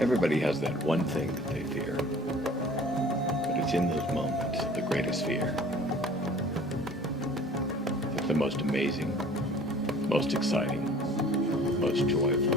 Everybody has that one thing that they fear, but it's in those moments of the greatest fear that the most amazing, most exciting, most joyful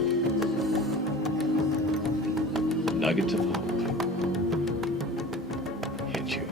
nuggets of hope hit you.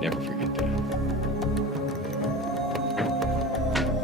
Never forget that.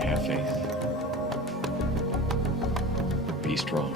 Have faith. Be strong.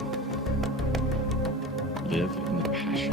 Live in the passion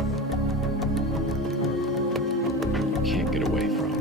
you can't get away from.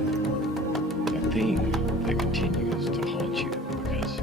That thing that continues to haunt you because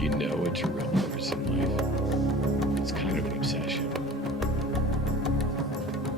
you know it's your real purpose in life. It's kind of an obsession.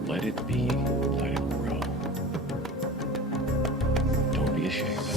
Let it be. Let it grow. Don't be ashamed of it.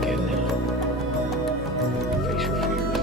Begin now. Face your fears.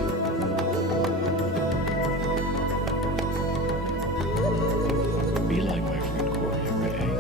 Be like my friend Corey every day.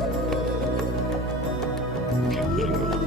Kept putting off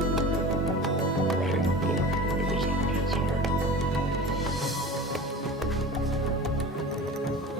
writing the book that was on his heart.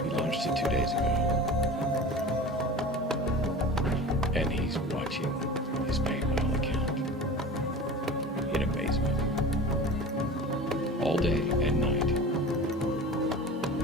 He launched it 2 days ago. And he's watching his PayPal account in amazement. All day and night,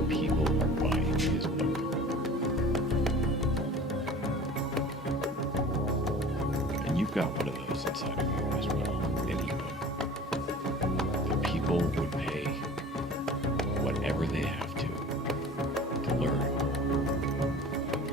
people are buying his book. And you've got one of those inside of you as well, an ebook. The people would pay whatever they have to learn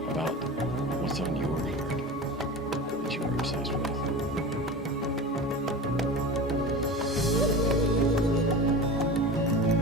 about what's on your heart that you are obsessed with.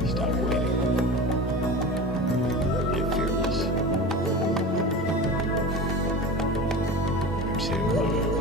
Stop waiting. Live fearless. I'm Sam Lowe.